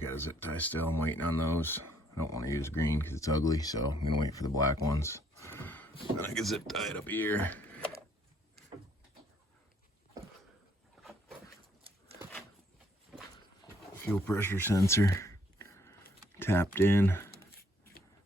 got a zip tie still. I'm waiting on those. I don't want to use green because it's ugly, so I'm gonna wait for the black ones. And I can zip tie it up here. Fuel pressure sensor tapped in.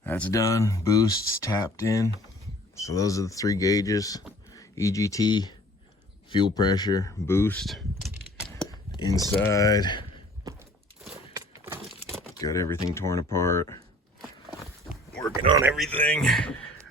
That's done. Boosts tapped in. So those are the 3 gauges: EGT, fuel pressure, boost. Inside, got everything torn apart. Working on everything.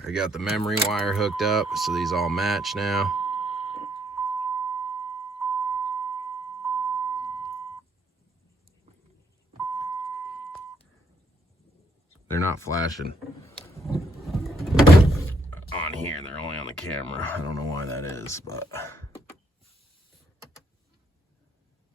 I got the memory wire hooked up, so these all match now. They're not flashing on here, they're only on the camera. I don't know why that is, but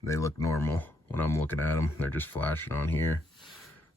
they look normal when I'm looking at them. They're just flashing on here.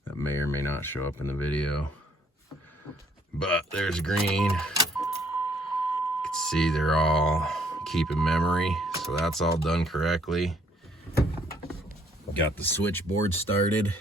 That may or may not show up in the video. But there's green. You can see they're all keeping memory, so that's all done correctly. Got the switchboard started.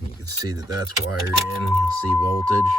You can see that that's wired in. You'll see voltage.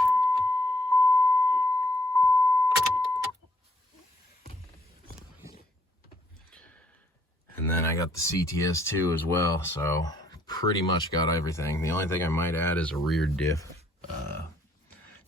And then I got the CTS2 as well, so pretty much got everything. The only thing I might add is a rear diff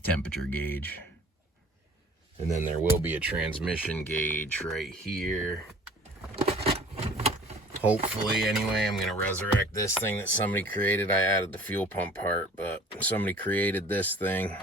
temperature gauge. And then there will be a transmission gauge right here. Hopefully, anyway, I'm gonna resurrect this thing that somebody created. I added the fuel pump part, but somebody created this thing.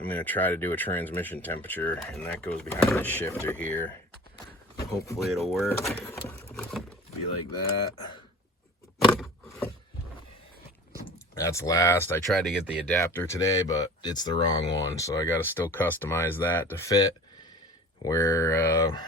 I'm gonna try to do a transmission temperature, and that goes behind the shifter here. Hopefully it'll work. Be like that. That's last. I tried to get the adapter today, but it's the wrong one, so I got to still customize that to fit where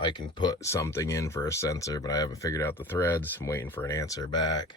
I can put something in for a sensor, but I haven't figured out the threads. I'm waiting for an answer back.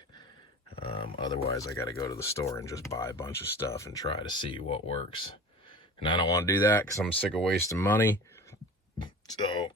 Otherwise, I got to go to the store and just buy a bunch of stuff and try to see what works. And I don't want to do that because I'm sick of wasting money. So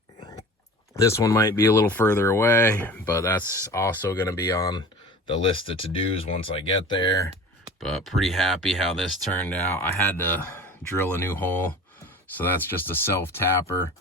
this one might be a little further away, but that's also going to be on the list of to-dos once I get there. But pretty happy how this turned out. I had to drill a new hole, so that's just a self-tapper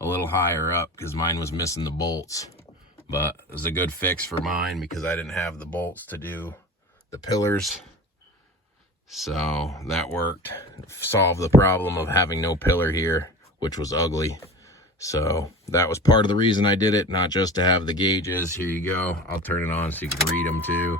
a little higher up because mine was missing the bolts. But it was a good fix for mine because I didn't have the bolts to do the pillars. So that worked. Solved the problem of having no pillar here, which was ugly. So that was part of the reason I did it, not just to have the gauges. Here you go. I'll turn it on so you can read them too.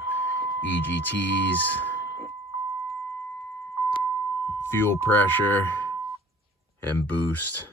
EGTs, fuel pressure, and boost.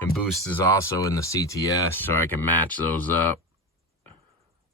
And boost is also in the CTS, so I can match those up.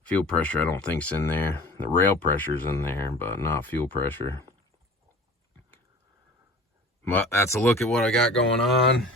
Fuel pressure I don't think's in there. The rail pressure's in there, but not fuel pressure. But that's a look at what I got going on.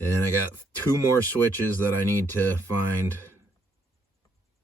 And I got 2 more switches that I need to find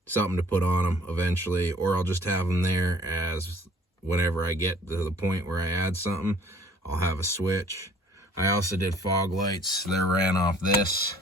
something to put on them eventually, or I'll just have them there as whenever I get to the point where I add something, I'll have a switch. I also did fog lights. They ran off this,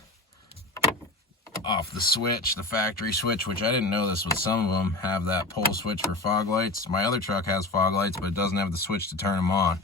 off the switch, the factory switch, which I didn't know this, but some of them have that pull switch for fog lights. My other truck has fog lights, but it doesn't have the switch to turn them on.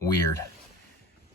Weird.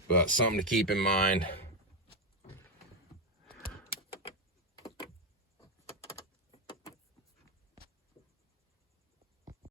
But something to keep in mind.